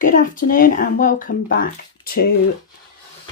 Good afternoon and welcome back to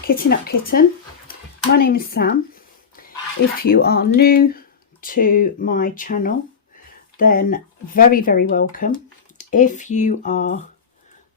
Kitting Up Kitten. My name is Sam. If you are new to my channel, then very welcome. If you are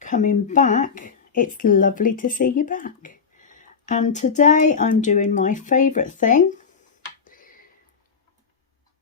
coming back, it's lovely to see you back. And today I'm doing my favourite thing,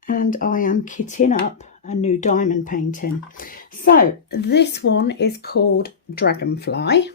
and I am kitting up a new diamond painting. So this one is called Dragonfly.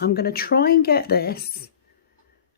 I'm going to try and get this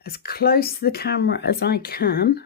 as close to the camera as I can.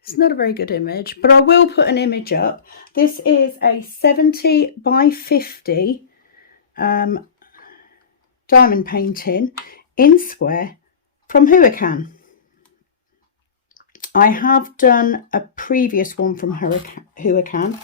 It's not a very good image, but I will put an image up. This is a 70 by 50 diamond painting in square from Huacan. I have done a previous one from Huacan.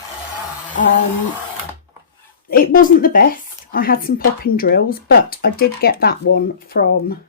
It wasn't the best. I had some popping drills, but I did get that one from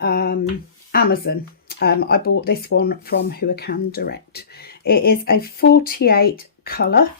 Amazon. I bought this one from Huacan direct. It is a 48 colour,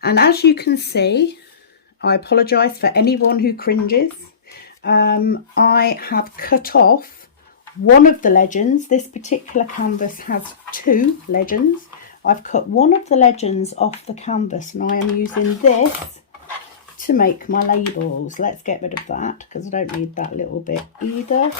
and as you can see, I apologise for anyone who cringes. I have cut off one of the legends. This particular canvas has two legends. I've cut one of the legends off the canvas, and I am using this to make my labels. Let's get rid of that because I don't need that little bit either.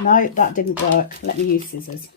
No, that didn't work. Let me use scissors.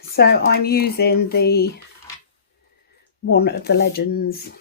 So I'm using the one of the legends.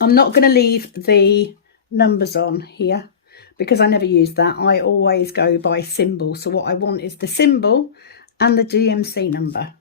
I'm not going to leave the numbers on here because I never use that. I always go by symbol. So what I want is the symbol and the DMC number,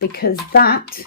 because that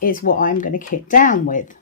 is what I'm going to kit down with.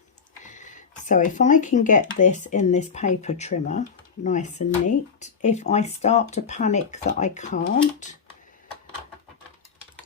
So if I can get this in this paper trimmer nice and neat, if I start to panic that I can't,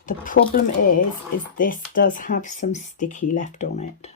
the problem is this does have some sticky left on it.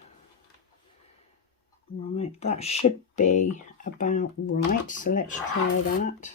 Right, that should be about right, so let's try that.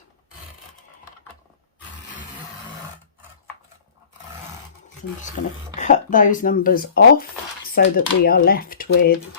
So I'm just going to cut those numbers off so that we are left with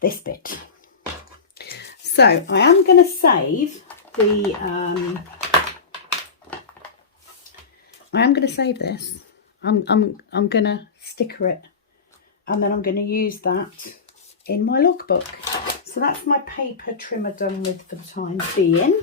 this bit. So I am going to save the I am going to save this. I'm going to sticker it, and then I'm going to use that in my logbook. So that's my paper trimmer done with for the time being.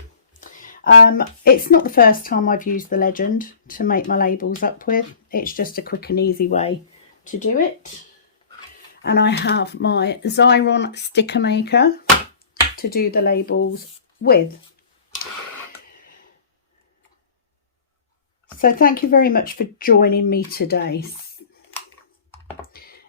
It's not the first time I've used the legend to make my labels up with. It's just a quick and easy way to do it. And I have my Xyron sticker maker to do the labels with. So thank you very much for joining me today.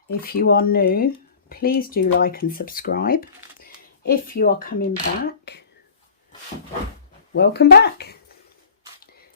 If you are new, please do like and subscribe. If you are coming back, welcome back.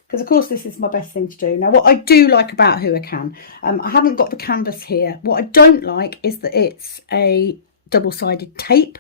Because of course this is my best thing to do. Now what I do like about Huacan, I haven't got the canvas here. What I don't like is that it's a double-sided tape.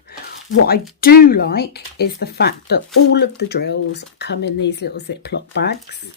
What I do like is the fact that all of the drills come in these little Ziploc bags,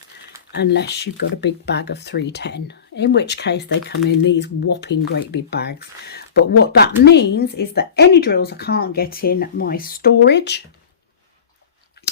unless you've got a big bag of 310, in which case they come in these whopping great big bags. But what that means is that any drills I can't get in my storage,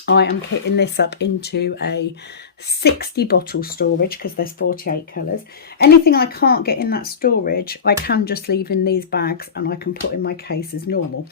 I am kitting this up into a 60 bottle storage because there's 48 colours. Anything I can't get in that storage, I can just leave in these bags and I can put in my case as normal.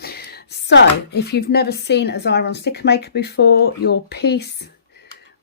So if you've never seen a Xyron sticker maker before, your piece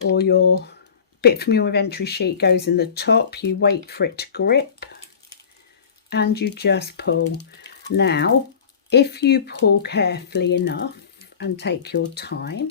or your bit from your inventory sheet goes in the top. You wait for it to grip and you just pull. Now, if you pull carefully enough and take your time,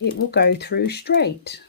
it will go through straight.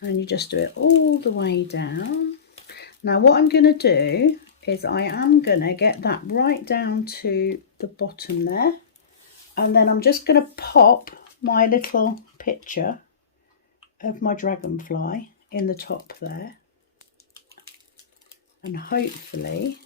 And you just do it all the way down. Now what I'm going to do is I am going to get that right down to the bottom there. And then I'm just going to pop my little picture of my dragonfly in the top there, and hopefully,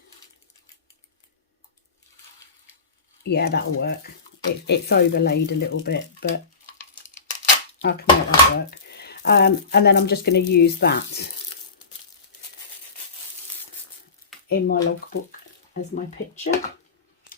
yeah, that'll work. It's overlaid a little bit, but I can make that work. And then I'm just going to use that in my logbook as my picture.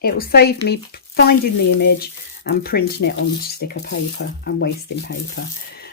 It will save me finding the image and printing it onto sticker paper and wasting paper.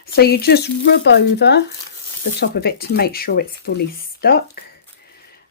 So you just rub over the top of it to make sure it's fully stuck.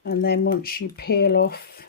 And then once you peel off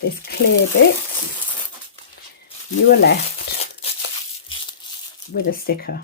this clear bit, you are left with a sticker.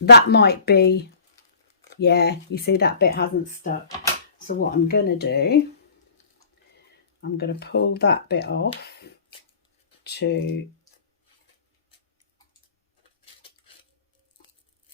That might be, yeah, you see that bit hasn't stuck. So what I'm going to do, I'm going to pull that bit off to,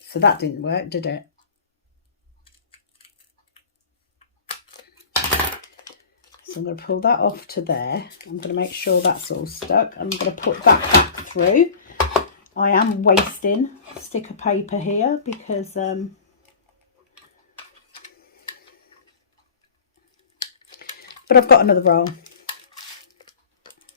so that didn't work, did it? So I'm going to pull that off to there. I'm going to make sure that's all stuck. I'm going to put that back through. I am wasting sticker paper here because but I've got another roll.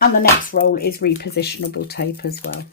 And the next roll is repositionable tape as well.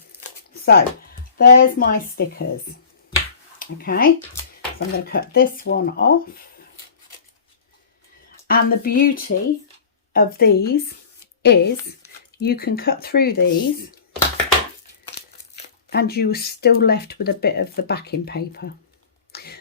So there's my stickers. Okay, so I'm going to cut this one off. And the beauty of these is you can cut through these and you're still left with a bit of the backing paper.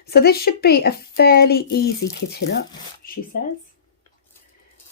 So this should be a fairly easy kitting up, she says,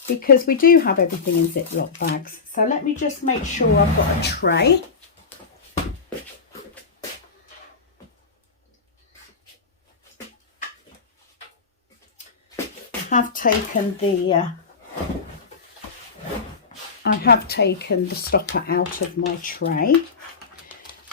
because we do have everything in Ziploc bags. So let me just make sure I've got a tray. I have taken the stopper out of my tray,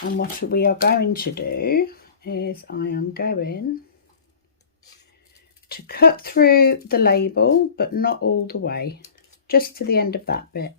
and what we are going to do is I am going to cut through the label, but not all the way, just to the end of that bit.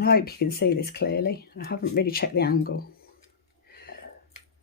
I hope you can see this clearly. I haven't really checked the angle.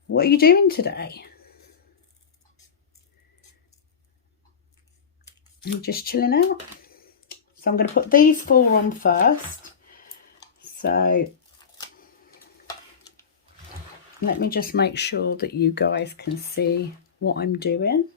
What are you doing today? Are you just chilling out? So I'm going to put these 4 on first. So let me just make sure that you guys can see what I'm doing.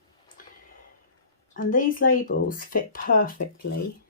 And these labels fit perfectly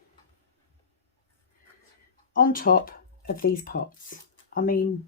on top of these pots. I mean,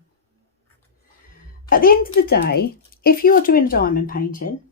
at the end of the day, if you're doing a diamond painting,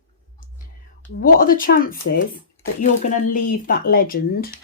what are the chances that you're going to leave that legend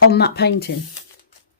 on that painting?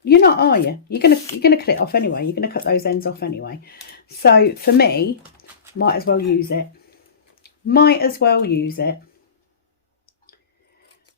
You're not, are you? You're going to cut it off anyway. You're going to cut those ends off anyway. So for me, might as well use it. Might as well use it.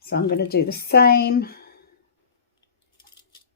So I'm going to do the same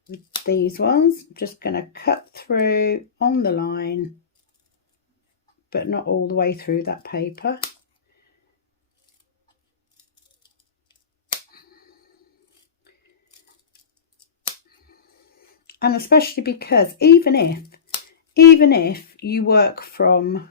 with these ones. I'm just going to cut through on the line, but not all the way through that paper. And especially because even if you work from,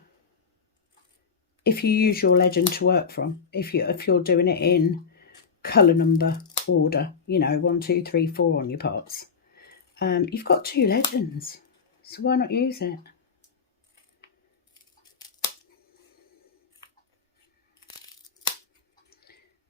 if you use your legend to work from, if you're doing it in colour number order, you know, 1, 2, 3, 4 on your pots, you've got 2 legends, so why not use it?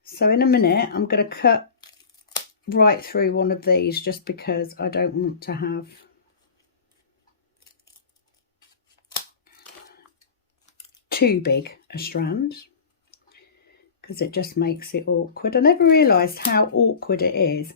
So in a minute I'm going to cut right through one of these, just because I don't want to have too big a strand, because it just makes it awkward. I never realised how awkward it is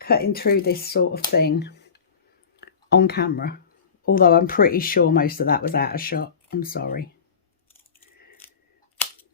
cutting through this sort of thing on camera, although I'm pretty sure most of that was out of shot. I'm sorry.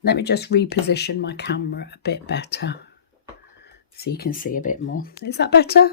Let me just reposition my camera a bit better so you can see a bit more. Is that better?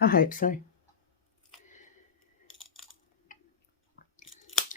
I hope so.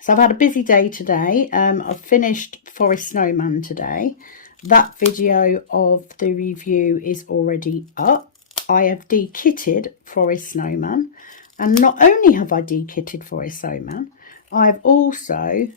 So I've had a busy day today. I've finished Forest Snowman today. That video of the review is already up. I have de-kitted Forest Snowman. And not only have I de-kitted Forest Snowman, I've also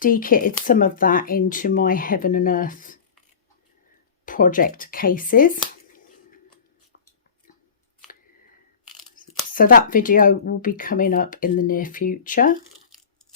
de-kitted some of that into my Heaven and Earth project cases. So that video will be coming up in the near future.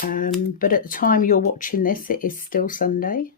But at the time you're watching this, it is still Sunday.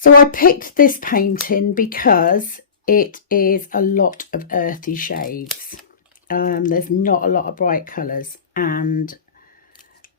So I picked this painting because it is a lot of earthy shades. There's not a lot of bright colours, and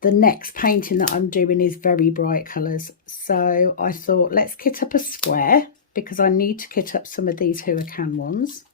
the next painting that I'm doing is very bright colours. So I thought, let's kit up a square because I need to kit up some of these Huacan ones.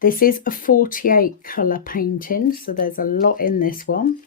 This is a 48 colour painting, so there's a lot in this one.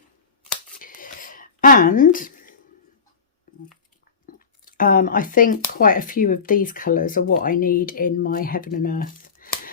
And I think quite a few of these colours are what I need in my Heaven and Earth.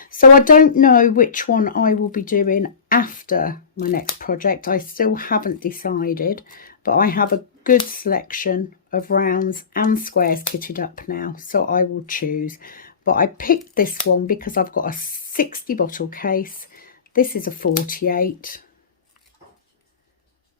So I don't know which one I will be doing after my next project. I still haven't decided, but I have a good selection of rounds and squares kitted up now, so I will choose. But I picked this one because I've got a 60 bottle case. This is a 48.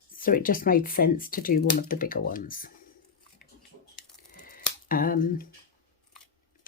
So it just made sense to do one of the bigger ones.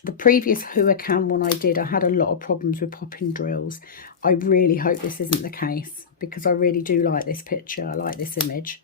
The previous Huacan one I did, I had a lot of problems with popping drills. I really hope this isn't the case because I really do like this picture. I like this image.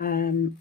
So I'm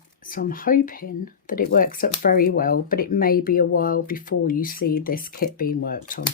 hoping that it works up very well, but it may be a while before you see this kit being worked on.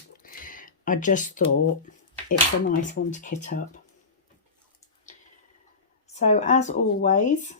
I just thought it's a nice one to kit up. So as always,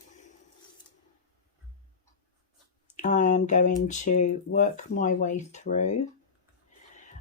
I am going to work my way through.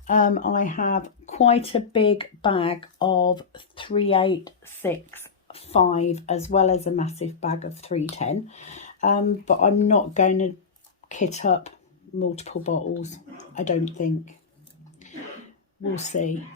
I have quite a big bag of 3865 as well as a massive bag of 310, but I'm not going to kit up multiple bottles, I don't think. We'll see.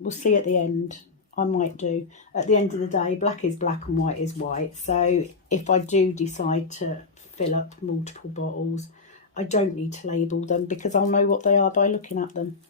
We'll see at the end. I might do. At the end of the day, black is black and white is white. So if I do decide to fill up multiple bottles, I don't need to label them because I'll know what they are by looking at them.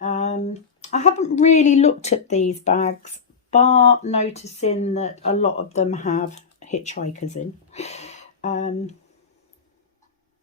I haven't really looked at these bags, bar noticing that a lot of them have hitchhikers in.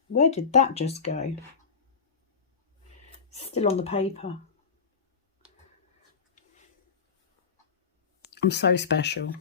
Where did that just go? Still on the paper. I'm so special.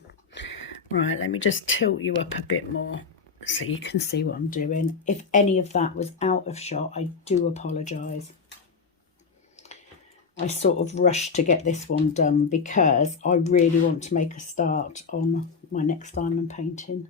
Right, let me just tilt you up a bit more so you can see what I'm doing. If any of that was out of shot, I do apologise. I sort of rushed to get this one done because I really want to make a start on my next diamond painting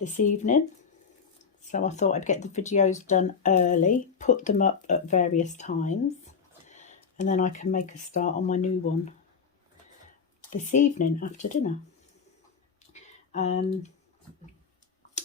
this evening. So I thought I'd get the videos done early, put them up at various times, and then I can make a start on my new one this evening after dinner.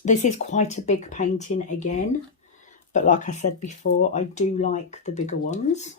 This is quite a big painting again, but like I said before, I do like the bigger ones.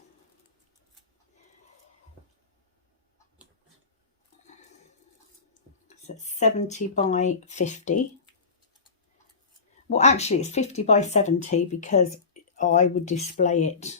So it's 70 by 50. Well, actually it's 50 by 70 because I would display it.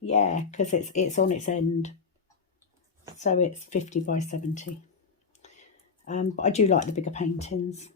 Yeah, because it's on its end. So it's 50 by 70. But I do like the bigger paintings.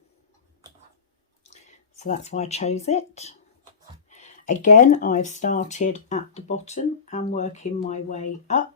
So that's why I chose it. Again, I've started at the bottom and working my way up.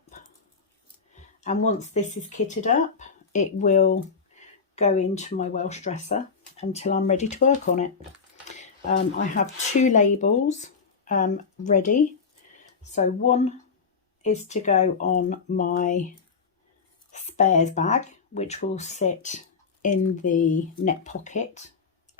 And once this is kitted up, it will go into my Welsh dresser until I'm ready to work on it. I have two labels ready. So one is to go on my spares bag, which will sit in the net pocket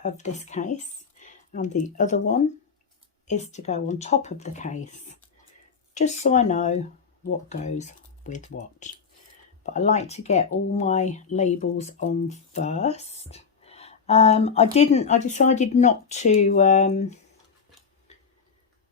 of this case, and the other one is to go on top of the case, just so I know what goes with what. But I like to get all my labels on first. I decided not to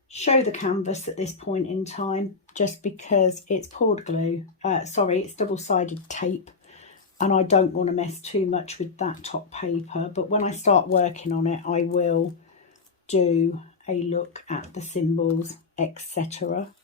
show the canvas at this point in time, just because it's poured glue, it's double-sided tape, and I don't want to mess too much with that top paper. But when I start working on it, I will do a look at the symbols, etc.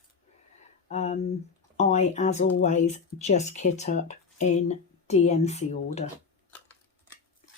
I, as always, just kit up in DMC order.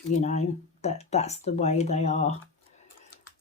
You know, that's the way they are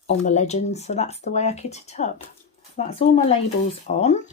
on the legends, so that's the way I kit it up. So that's all my labels on,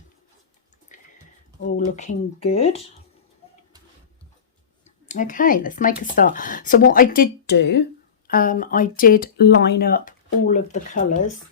all looking good. Okay, let's make a start. So what I did do, I did line up all of the colours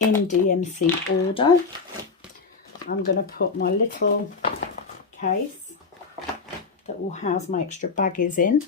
in DMC order. I'm going to put my little case that will house my extra baggies in.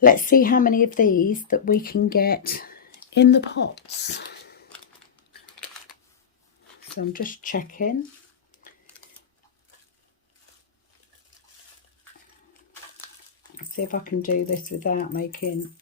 Let's see how many of these that we can get in the pots. So I'm just checking. Let's see if I can do this without making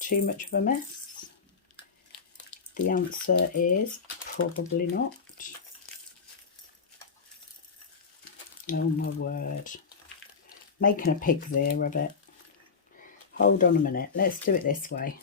too much of a mess. The answer is probably not. Oh my word. Making a pig's ear of it. Hold on a minute. Let's do it this way.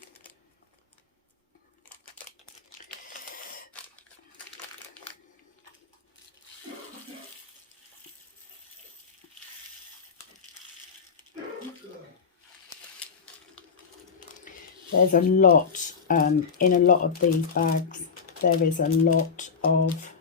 There's a lot in a lot of these bags. There is a lot of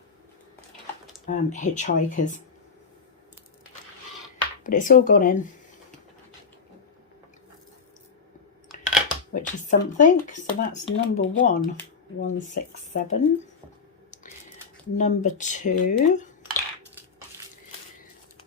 hitchhikers. But it's all gone in, which is something. So that's number 1, 167. Number 2.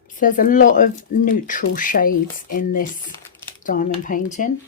So there's a lot of neutral shades in this diamond painting.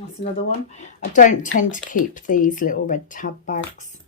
That's another one. I don't tend to keep these little red tab bags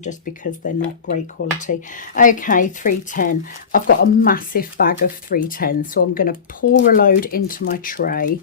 just because they're not great quality. Okay, 310. I've got a massive bag of 310, so I'm going to pour a load into my tray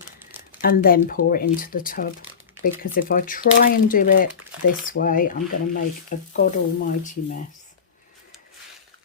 and then pour it into the tub, because if I try and do it this way, I'm going to make a god almighty mess.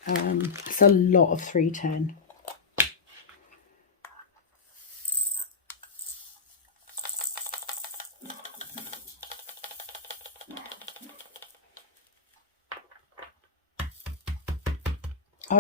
It's a lot of 310.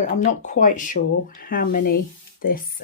I'm not quite sure how many these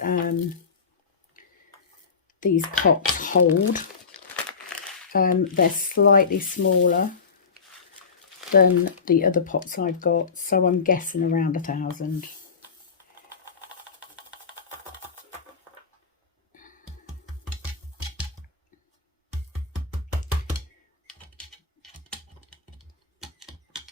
pots hold. They're slightly smaller than the other pots I've got, so I'm guessing around 1,000.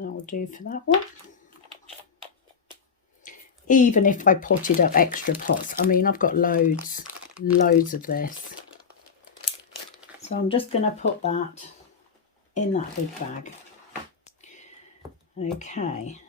That'll do for that one. Even if I potted up extra pots, I mean, I've got loads of this. So I'm just going to put that in that big bag. Okay.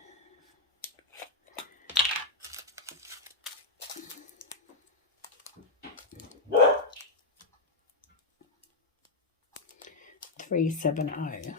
$370.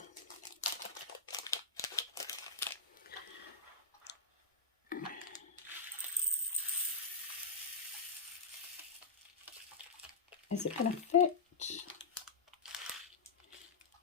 Is it going to fit?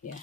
Yes.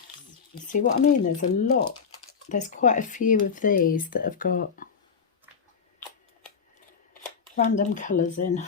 You see what I mean? There's a lot. There's quite a few of these that have got random colours in,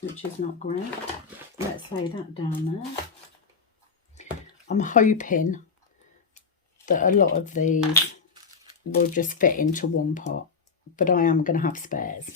which is not great. Let's lay that down there. I'm hoping that a lot of these will just fit into one pot, but I am going to have spares.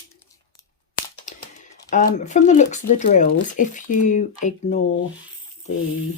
From the looks of the drills, if you ignore the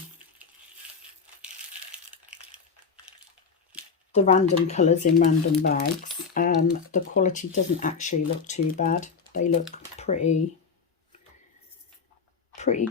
random colours in random bags, the quality doesn't actually look too bad. They look pretty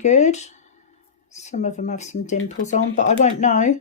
good. Some of them have some dimples on, but I won't know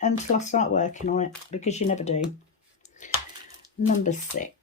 until I start working on it, because you never do. Number 6,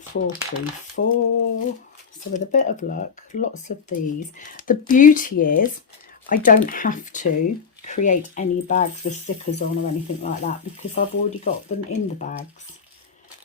434. So with a bit of luck, lots of these. The beauty is I don't have to create any bags with stickers on or anything like that, because I've already got them in the bags.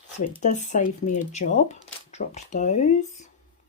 So it does save me a job. Dropped those.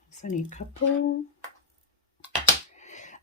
It's only a couple.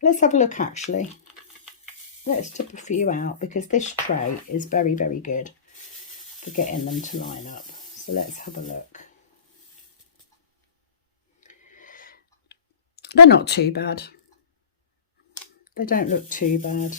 Let's have a look actually. Let's tip a few out, because this tray is very, very good for getting them to line up. So let's have a look. They're not too bad. They don't look too bad.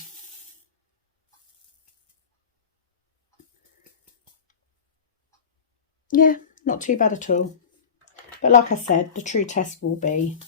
yeah, not too bad at all. But like I said, the true test will be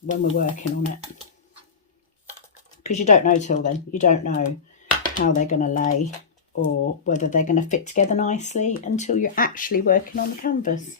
when we're working on it, because you don't know till then. You don't know how they're going to lay or whether they're going to fit together nicely until you're actually working on the canvas.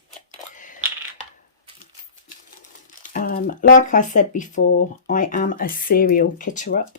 Like I said before, I am a serial kitter up.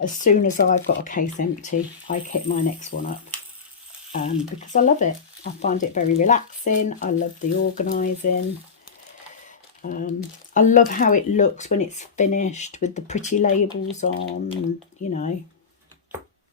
As soon as I've got a case empty, I kit my next one up, because I love it. I find it very relaxing. I love the organising. I love how it looks when it's finished with the pretty labels on, you know.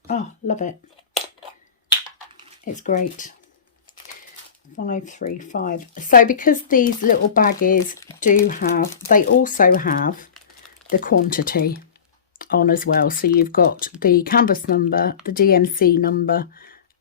Oh, love it. It's great. 535. So because these little baggies they also have the quantity on as well. So you've got the canvas number, the DMC number,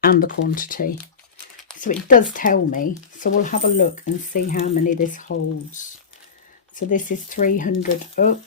and the quantity. So it does tell me. So we'll have a look and see how many this holds. So this is 300. Oh,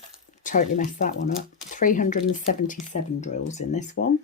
totally messed that one up. 377 drills in this one.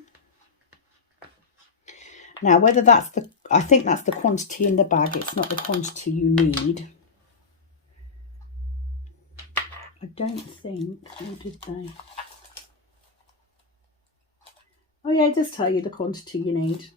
Now, whether that's I think that's the quantity in the bag. It's not the quantity you need. I don't think, or did they? Oh yeah, it does tell you the quantity you need.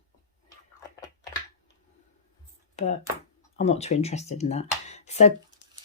But I'm not too interested in that. So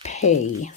P,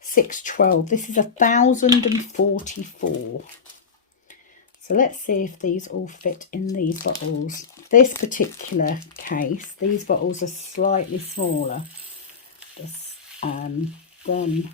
612. This is 1,044. So let's see if these all fit in these bottles. This particular case, these bottles are slightly smaller than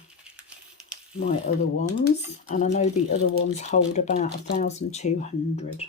my other ones. And I know the other ones hold about 1,200.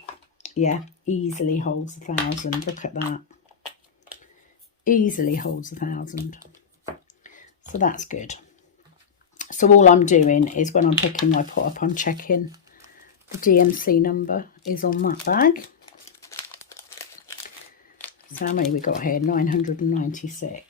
Yeah, easily holds 1,000. Look at that. Easily holds 1,000. So that's good. So all I'm doing is when I'm picking my pot up, I'm checking the DMC number is on that bag. So how many we got here? 996.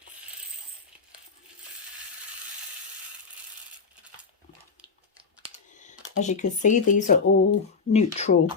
As you can see, these are all neutral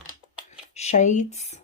shades.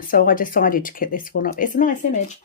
So I decided to kit this one up. It's a nice image.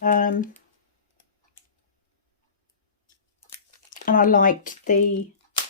And I liked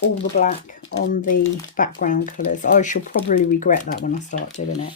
all the black on the background colours. I shall probably regret that when I start doing it.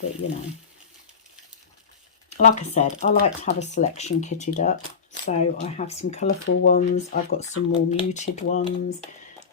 But, you know. Like I said, I like to have a selection kitted up. So I have some colourful ones. I've got some more muted ones.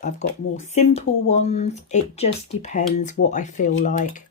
I've got more simple ones. It just depends what I feel like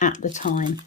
at the time.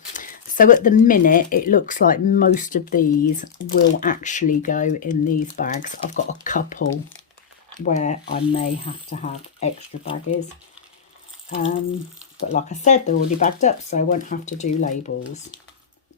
So at the minute, it looks like most of these will actually go in these bags. I've got a couple where I may have to have extra baggies. But like I said, they're already bagged up, so I won't have to do labels.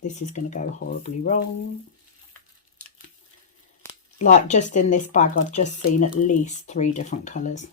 This is going to go horribly wrong. Like just in this bag, I've just seen at least 3 different colours.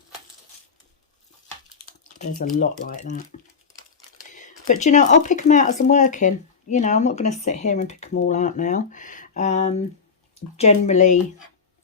There's a lot like that. But, you know, I'll pick them out as I'm working. You know, I'm not going to sit here and pick them all out now. Generally,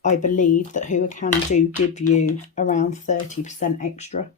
I believe that Huacan do give you around 30% extra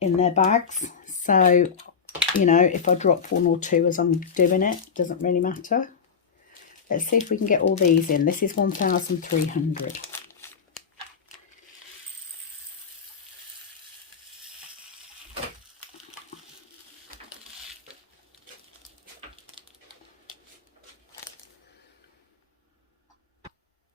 in their bags. So, you know, if I drop 1 or 2 as I'm doing it, doesn't really matter. Let's see if we can get all these in. This is 1,300.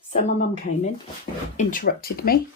So my mum came in, interrupted me.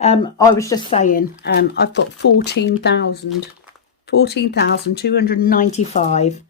I was just saying, I've got 14,295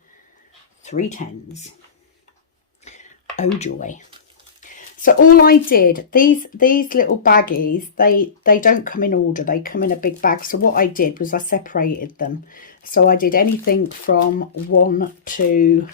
310s. Oh joy. So all I did, these little baggies, they don't come in order, they come in a big bag. So what I did was I separated them. So I did anything from 1 to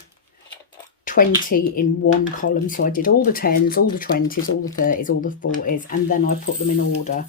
20 in one column. So I did all the 10s, all the 20s, all the 30s, all the 40s, and then I put them in order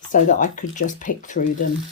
so that I could just pick through them.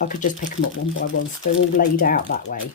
I could just pick them up one by one, so they're all laid out that way.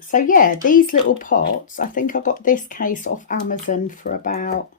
So yeah, these little pots, I think I got this case off Amazon for about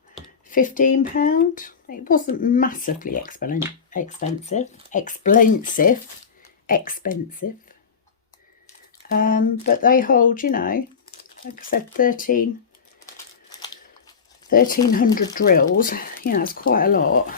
£15. It wasn't massively expensive. But they hold, you know, like I said, 1300 drills. You know, it's quite a lot.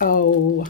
Oh,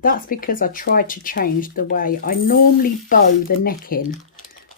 that's because I tried to change the way I normally bow the neck in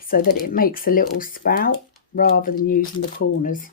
so that it makes a little spout rather than using the corners.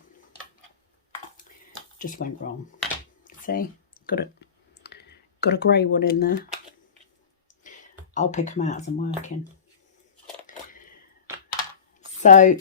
Just went wrong. See, got a grey one in there. I'll pick them out as I'm working. So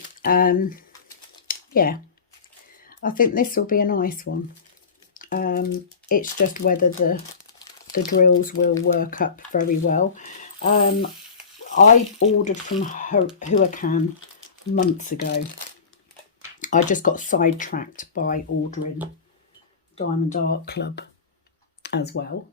yeah, I think this will be a nice one. It's just whether the drills will work up very well. I ordered from Huacan months ago. I just got sidetracked by ordering Diamond Art Club as well.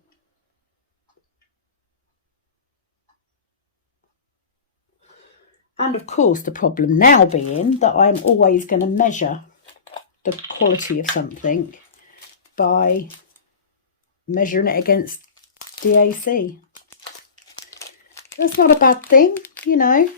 And of course, the problem now being that I'm always going to measure the quality of something by measuring it against DAC. That's not a bad thing, you know.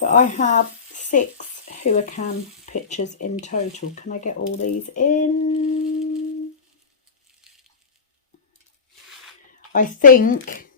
But I have 6 Huacan pictures in total. Can I get all these in? I think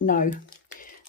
no.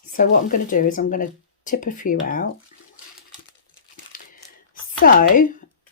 So what I'm going to do is I'm going to tip a few out. So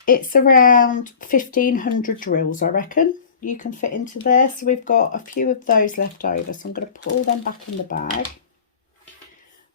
it's around 1500 drills, I reckon, you can fit into there. So we've got a few of those left over, so I'm going to put all them back in the bag.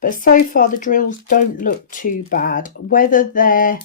But so far the drills don't look too bad. Whether they're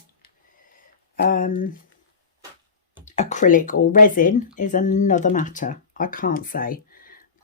acrylic or resin is another matter. I can't say,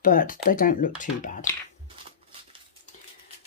but they don't look too bad.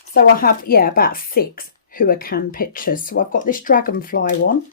So I have, yeah, about 6 Huacan pictures. So I've got this Dragonfly one.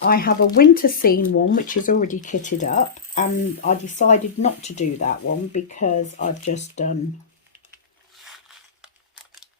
I have a winter scene one, which is already kitted up. And I decided not to do that one because I've just done...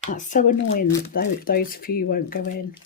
That's so annoying that those few won't go in.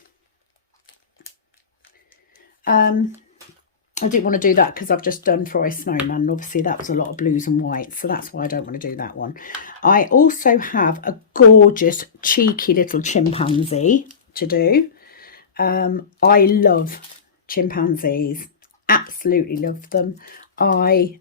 I didn't want to do that because I've just done For a Snowman. And obviously, that was a lot of blues and whites. So that's why I don't want to do that one. I also have a gorgeous, cheeky little chimpanzee to do. I love chimpanzees. Absolutely love them. I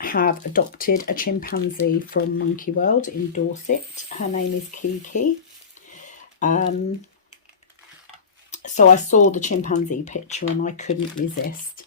have adopted a chimpanzee from Monkey World in Dorset. Her name is Kiki. So I saw the chimpanzee picture and I couldn't resist.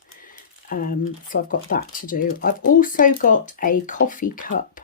So I've got that to do. I've also got a coffee cup.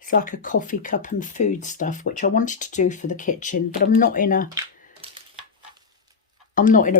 It's like a coffee cup and food stuff, which I wanted to do for the kitchen, but I'm not in a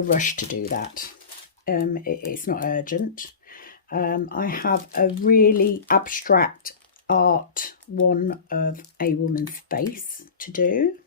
rush to do that. It's not urgent. I have a really abstract art one of a woman's face to do.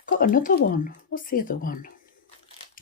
I've got another one. What's the other one?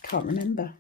Can't remember.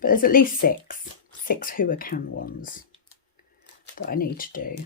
But there's at least 6 Huacan ones that I need to do.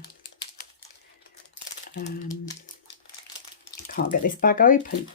Can't get this bag open.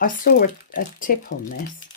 I saw a tip on this.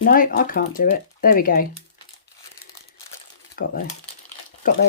No, I can't do it. There we go. Got there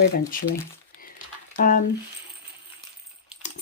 eventually. So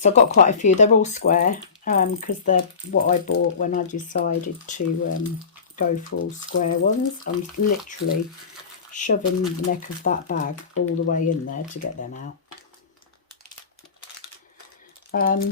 I've got quite a few. They're all square because they're what I bought when I decided to go for all square ones. I'm literally shoving the neck of that bag all the way in there to get them out.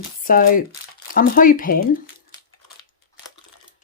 So I'm hoping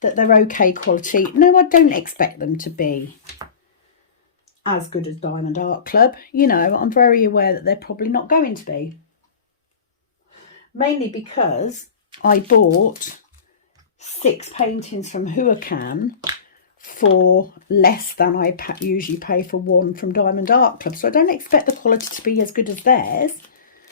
that they're okay quality. No, I don't expect them to be as good as Diamond Art Club. You know, I'm very aware that they're probably not going to be. Mainly because I bought 6 paintings from Huacan for less than I usually pay for one from Diamond Art Club. So I don't expect the quality to be as good as theirs.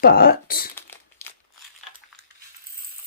But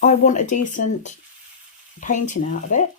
I want a decent painting out of it.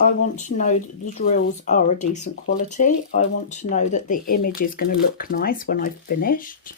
I want to know that the drills are a decent quality. I want to know that the image is going to look nice when I've finished.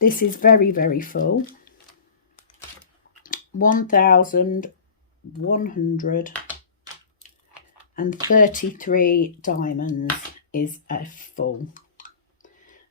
This is very, very full. 1,133 diamonds is a full.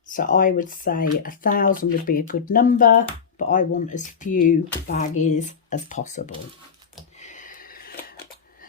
So I would say 1,000 would be a good number, but I want as few baggies as possible.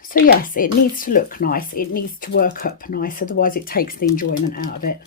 So yes, it needs to look nice. It needs to work up nice, otherwise it takes the enjoyment out of it.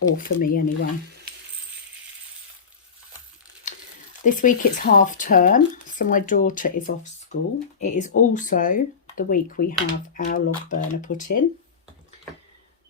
Or for me anyway. This week it's half term, so my daughter is off school. It is also the week we have our log burner put in.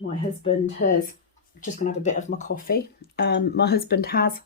My husband has, just going to have a bit of my coffee. My husband has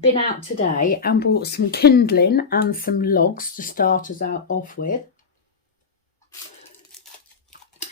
been out today and brought some kindling and some logs to start us out off with.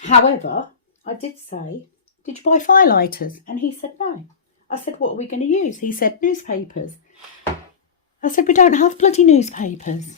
However, I did say, did you buy firelighters? And he said no. I said, what are we going to use? He said, newspapers. I said, we don't have bloody newspapers.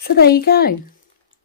So there you go.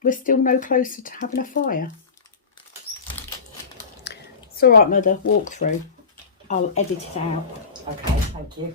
We're still no closer to having a fire. It's all right, Mother. Walk through. I'll edit it out. Okay, thank you.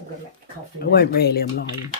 I'm going to make the coffee. I won't really, I'm lying.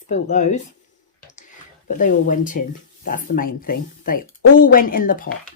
Spilt those, but they all went in. That's the main thing. They all went in the pot,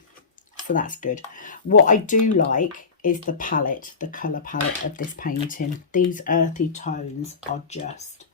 so that's good. What I do like is the palette, the colour palette of this painting. These earthy tones are just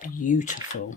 beautiful,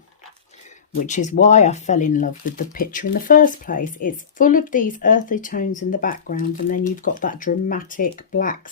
which is why I fell in love with the picture in the first place. It's full of these earthy tones in the background, and then you've got that dramatic black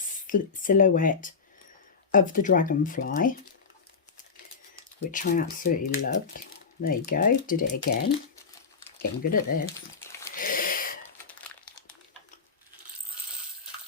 silhouette of the dragonfly, which I absolutely loved. There you go, did it again. Getting good at this.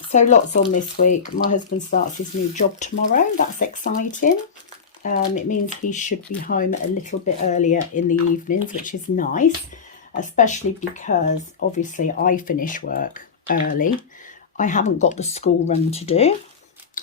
So lots on this week. My husband starts his new job tomorrow. That's exciting. It means he should be home a little bit earlier in the evenings, which is nice, especially because obviously I finish work early. I haven't got the school run to do.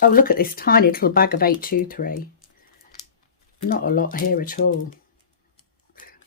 Oh, look at this tiny little bag of 823. Not a lot here at all.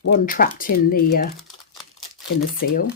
One trapped in the seal.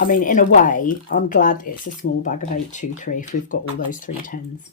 I mean, in a way, I'm glad it's a small bag of 823 if we've got all those 310s.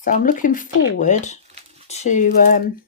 So I'm looking forward to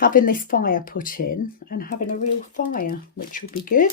having this fire put in and having a real fire, which will be good.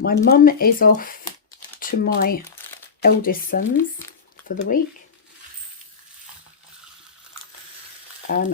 My mum is off to my eldest son's for the week.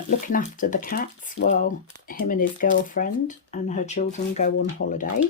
Looking after the cats while him and his girlfriend and her children go on holiday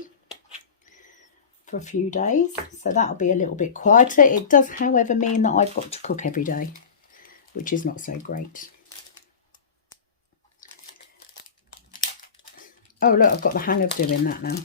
for a few days. So that'll be a little bit quieter. It does, however, mean that I've got to cook every day, which is not so great. Oh, look, I've got the hang of doing that now.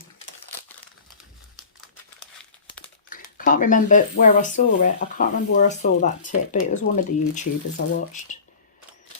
Can't remember where I saw it. I can't remember where I saw that tip, but it was one of the YouTubers I watched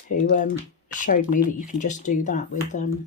who showed me that you can just do that with the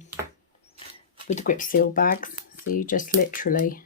grip seal bags. So you just literally,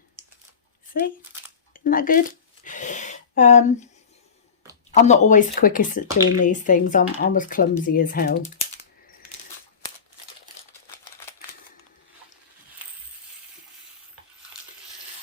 see, isn't that good? I'm not always the quickest at doing these things. I'm as clumsy as hell.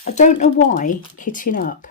I don't know why kitting up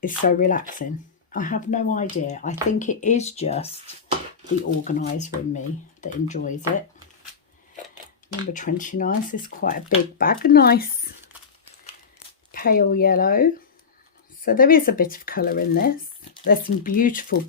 is so relaxing. I have no idea. I think it is just the organiser in me that enjoys it. Number 29, this is quite a big bag, a nice pale yellow. So there is a bit of colour in this. There's a beautiful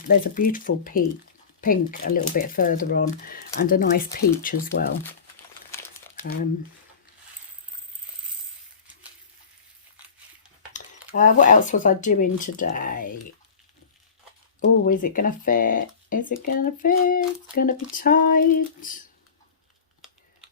pink a little bit further on, and a nice peach as well. What else was I doing today? Oh, is it going to fit? Is it going to fit? It's going to be tight.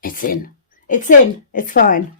It's in. It's in. It's fine.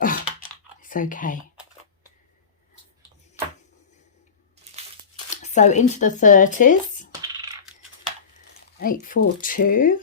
Oh, it's okay. So into the 30s. 842.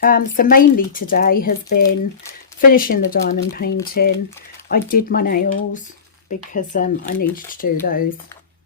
So mainly today has been finishing the diamond painting. I did my nails because I needed to do those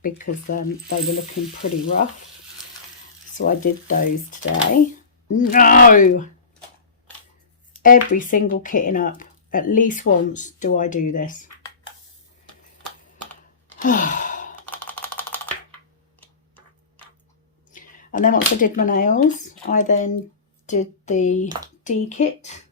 because they were looking pretty rough. So I did those today. No! Every single kitting up, at least once do I do this. And then once I did my nails, I then did the D-kit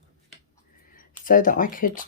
so that I could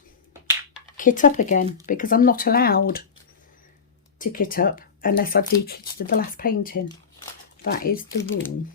kit up again, because I'm not allowed to kit up unless I've D-kitted the last painting. That is the rule.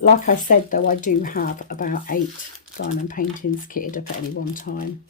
Like I said though, I do have about 8 diamond paintings kitted up at any one time.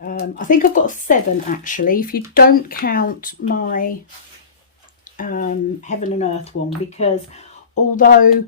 I think I've got 7 actually, if you don't count my Heaven and Earth one, because although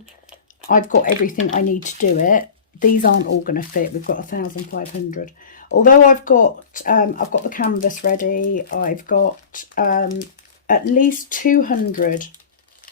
I've got everything I need to do it, these aren't all going to fit. We've got 1,500. Although I've got the canvas ready, I've got at least 200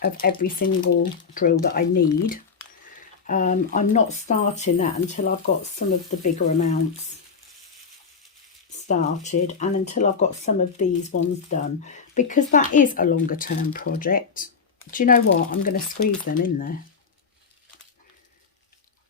of every single drill that I need. I'm not starting that until I've got some of the bigger amounts started and until I've got some of these ones done, because that is a longer term project. Do you know what? I'm going to squeeze them in there.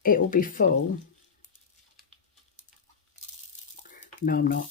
It will be full. No, I'm not.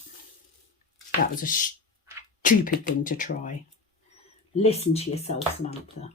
That was a stupid thing to try. Listen to yourself, Samantha.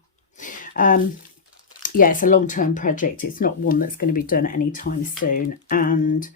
Yeah, it's a long-term project. It's not one that's going to be done anytime soon. And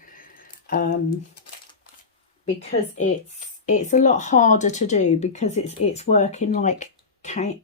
because it's a lot harder to do, because it's working like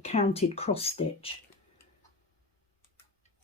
counted cross stitch.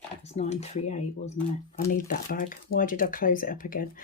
That was 938, wasn't it? I need that bag. Why did I close it up again?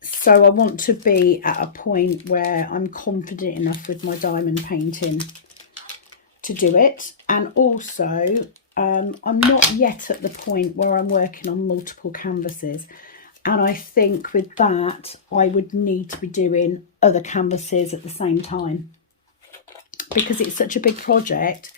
So I want to be at a point where I'm confident enough with my diamond painting to do it. And also, I'm not yet at the point where I'm working on multiple canvases. And I think with that, I would need to be doing other canvases at the same time. Because it's such a big project,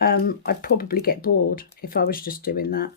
I'd probably get bored if I was just doing that.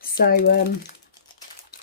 So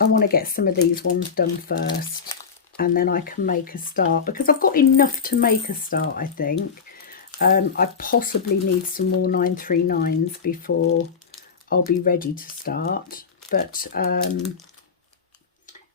I want to get some of these ones done first, and then I can make a start, because I've got enough to make a start, I think. I possibly need some more 939s before I'll be ready to start. But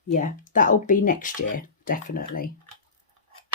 yeah, that'll be next year, definitely.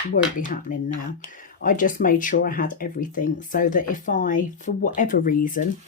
It won't be happening now. I just made sure I had everything so that if I, for whatever reason,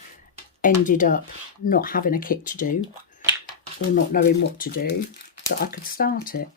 ended up not having a kit to do or not knowing what to do, that I could start it.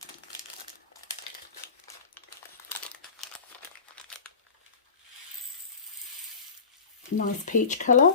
Nice peach colour.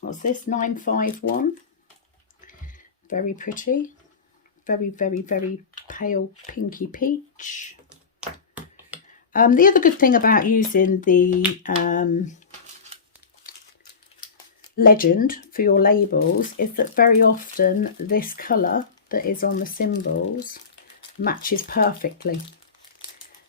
What's this? 951. Very pretty. Very, very, very pale pinky peach. The other good thing about using the legend for your labels is that very often this colour that is on the symbols matches perfectly.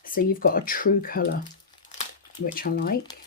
So you've got a true colour, which I like.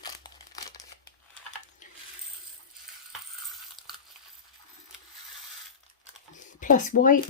Plus, why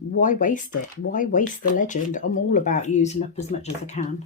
waste it? Why waste the legend? I'm all about using up as much as I can.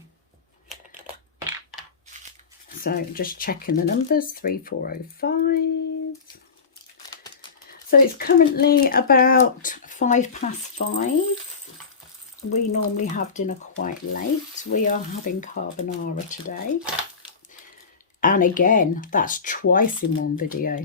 So just checking the numbers, 3405. So it's currently about 5:05. We normally have dinner quite late. We are having carbonara today. And again, that's twice in one video.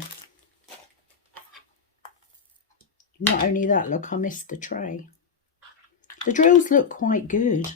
Not only that, look, I missed the tray. The drills look quite good.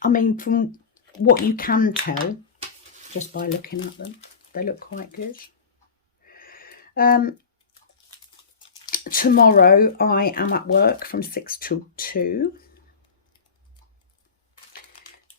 I mean, from what you can tell, just by looking at them, they look quite good. Tomorrow I am at work from 6 till 2.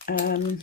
I'm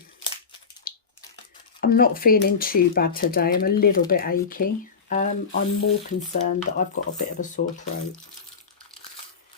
not feeling too bad today. I'm a little bit achy. I'm more concerned that I've got a bit of a sore throat.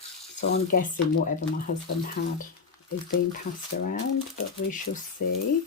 So I'm guessing whatever my husband had is being passed around, but we shall see.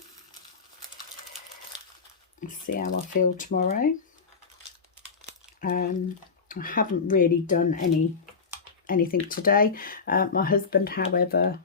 Let's see how I feel tomorrow. I haven't really done anything today. My husband, however,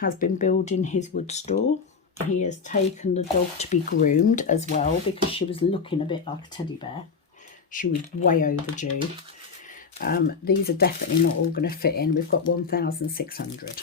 has been building his wood store. He has taken the dog to be groomed as well because she was looking a bit like a teddy bear. She was way overdue. These are definitely not all going to fit in. We've got 1,600.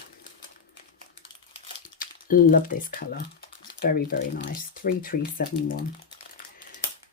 Love this colour. It's very, very nice. 3371.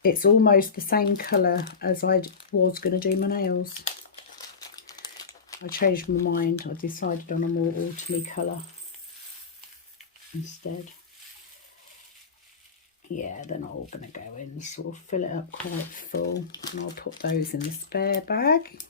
It's almost the same colour as I was going to do my nails. I changed my mind. I decided on a more autumny colour instead. Yeah, they're not all going to go in, so we'll fill it up quite full, and I'll put those in the spare bag.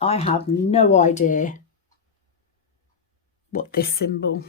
I have no idea what this symbol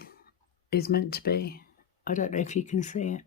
is meant to be. I don't know if you can see it.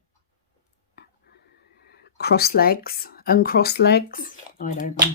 Cross legs, uncrossed legs, I don't know.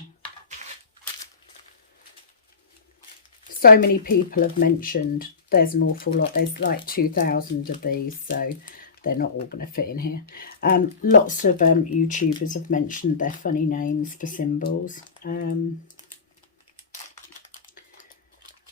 So many people have mentioned there's an awful lot. There's like 2,000 of these, so they're not all going to fit in here. Lots of YouTubers have mentioned their funny names for symbols.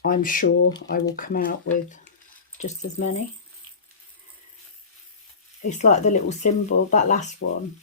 I'm sure I will come out with just as many. It's like the little symbol, that last one.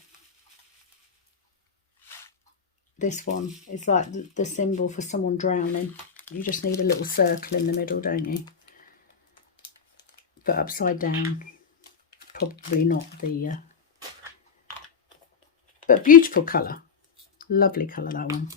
This one is like the symbol for someone drowning. You just need a little circle in the middle, don't you? But upside down. Probably not the... but beautiful colour. Lovely colour, that one.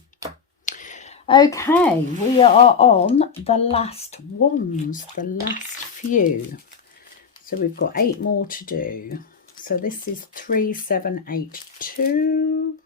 Okay, we are on the last ones, the last few. So we've got 8 more to do. So this is 3782.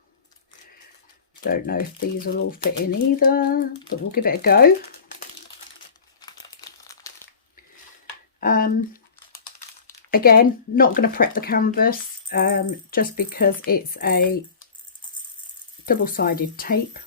Don't know if these will all fit in either, but we'll give it a go. Again, not going to prep the canvas just because it's a double-sided tape.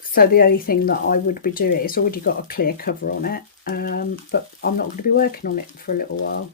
So the only thing that I would be doing, it's already got a clear cover on it, but I'm not going to be working on it for a little while.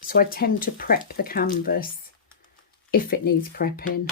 So I tend to prep the canvas if it needs prepping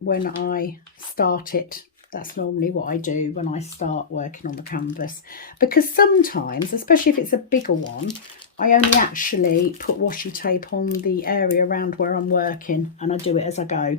when I start it. That's normally what I do when I start working on the canvas, because sometimes, especially if it's a bigger one, I only actually put washi tape on the area around where I'm working, and I do it as I go.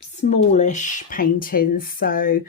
Smallish paintings, so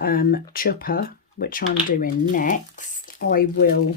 Chupper, which I'm doing next, I will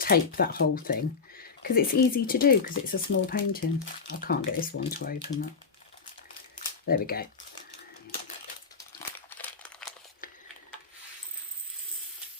tape that whole thing because it's easy to do because it's a small painting. I can't get this one to open up. There we go.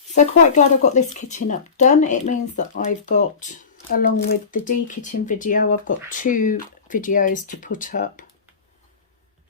So quite glad I've got this kitting up done. It means that I've got, along with the de-kitting video, I've got 2 videos to put up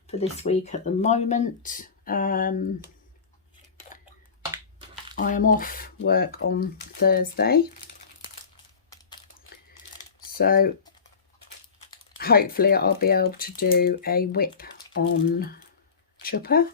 for this week at the moment. I am off work on Thursday, so hopefully I'll be able to do a whip on Chupper.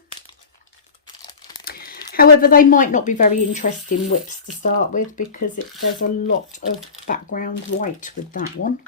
However, they might not be very interesting whips to start with because there's a lot of background white with that one.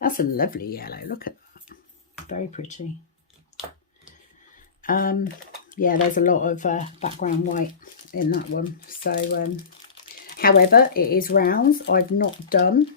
That's a lovely yellow, look at that, very pretty. Yeah, there's a lot of background white in that one. So however, it is rounds. I've not done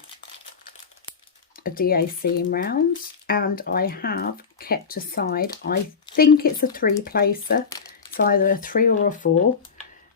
a DAC in rounds, and I have kept aside, I think it's a 3-placer, it's either a 3 or a 4,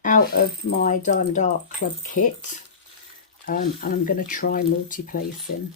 out of my Diamond Art Club kit, and I'm going to try multi-placing.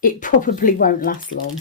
It probably won't last long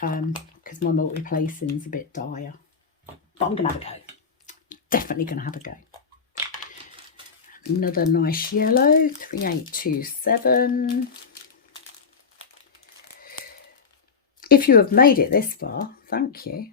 because my multi-placing's a bit dire, but I'm going to have a go. Definitely going to have a go. Another nice yellow, 3827. If you have made it this far, thank you.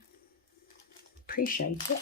Appreciate it.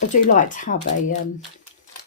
I do like to have a,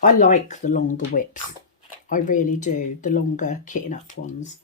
I like the longer whips. I really do, the longer kitting up ones.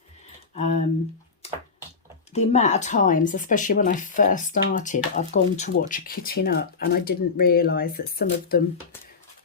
the amount of times, especially when I first started, I've gone to watch a kitting up and I didn't realise that some of them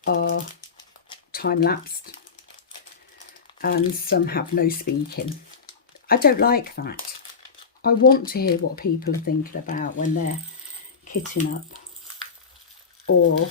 are time-lapsed and some have no speaking. I don't like that. I want to hear what people are thinking about when they're kitting up, or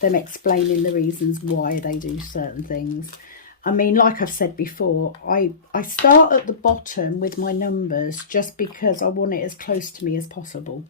them explaining the reasons why they do certain things. I mean, like I've said before, I start at the bottom with my numbers just because I want it as close to me as possible.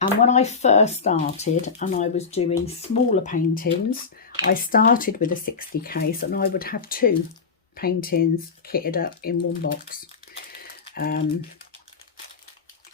And when I first started and I was doing smaller paintings, I started with a 60 case and I would have 2 paintings kitted up in one box.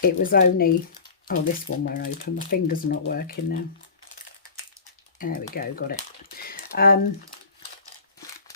It was only, oh, this one won't open. My fingers are not working now. There we go, got it.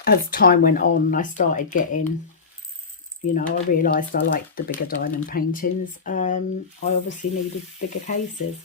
As time went on, I started getting, you know, I realised I liked the bigger diamond paintings. I obviously needed bigger cases.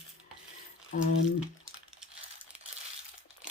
I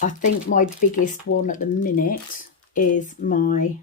think my biggest one at the minute is my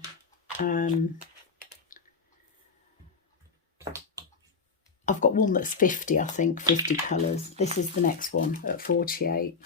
I've got one that's 50, I think, 50 colours. This is the next one at 48.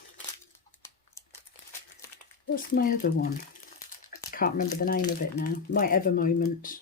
What's my other one? Can't remember the name of it now. My Ever Moment.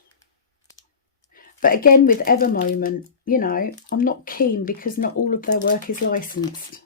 But again, with Ever Moment, you know, I'm not keen because not all of their work is licensed.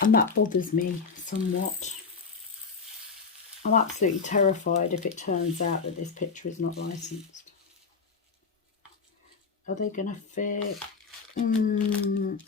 And that bothers me somewhat. I'm absolutely terrified if it turns out that this picture is not licensed. Are they going to fit?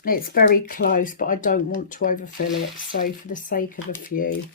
It's very close, but I don't want to overfill it. So for the sake of a few,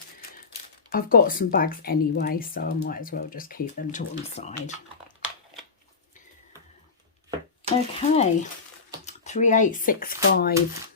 I've got some bags anyway, so I might as well just keep them to one side. Okay, 3865,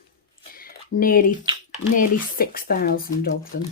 nearly 6,000 of them.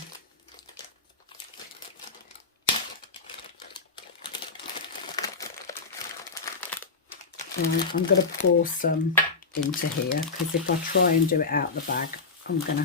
Right, I'm going to pour some into here because if I try and do it out of the bag, I'm going to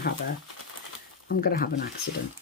have an accident.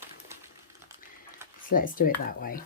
So let's do it that way.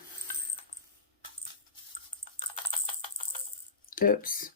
Oops,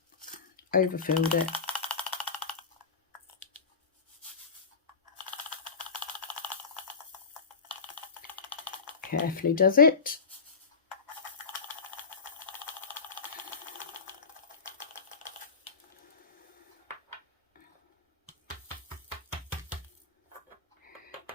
overfilled it. Carefully does it.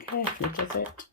Carefully does it.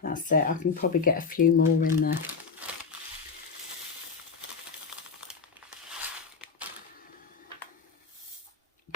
That's it. I can probably get a few more in there.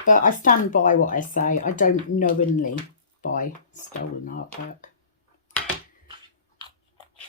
But I stand by what I say. I don't knowingly buy stolen artwork.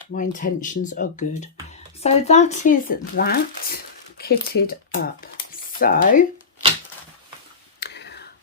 My intentions are good. So that is that kitted up. So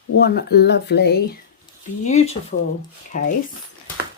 one lovely, beautiful case.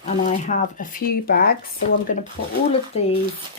And I have a few bags, so I'm going to put all of these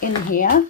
in here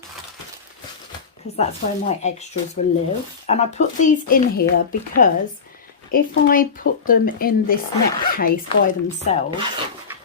because that's where my extras will live. And I put these in here because if I put them in this neck case by themselves,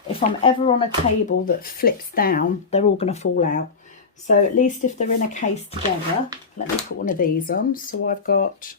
if I'm ever on a table that flips down, they're all going to fall out. So at least if they're in a case together, let me put one of these on. So I've got,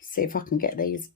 see if I can get this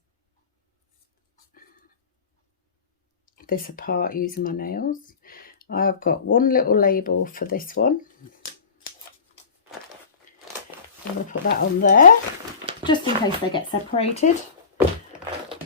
apart using my nails. I've got one little label for this one. I'm going to put that on there just in case they get separated.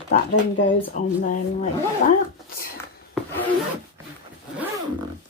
That then goes on there like that.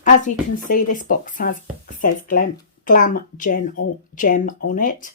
As you can see, this box says Glam Gem on it.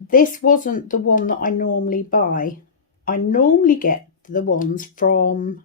This wasn't the one that I normally buy. I normally get the ones from,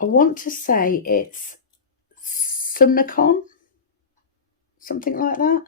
I want to say it's Huacan, something like that.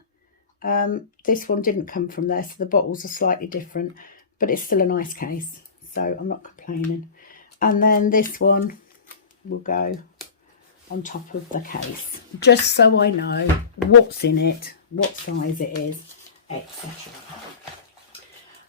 This one didn't come from there, so the bottles are slightly different, but it's still a nice case, so I'm not complaining. And then this one will go on top of the case, just so I know what's in it, what size it is, etc.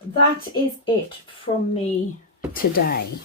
That is it from me today.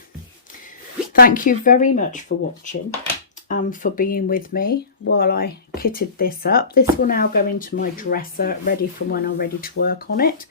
Thank you very much for watching. and for being with me while I kitted this up. This will now go into my dresser, ready for when I'm ready to work on it.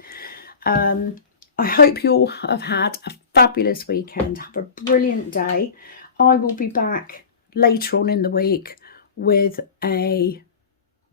I hope you all have had a fabulous weekend. Have a brilliant day. I will be back later on in the week with a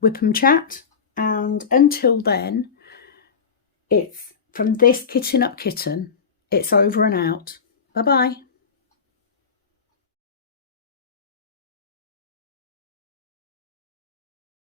Whipham chat. And until then, it's from this Kitting Up Kitten. It's over and out. Bye-bye.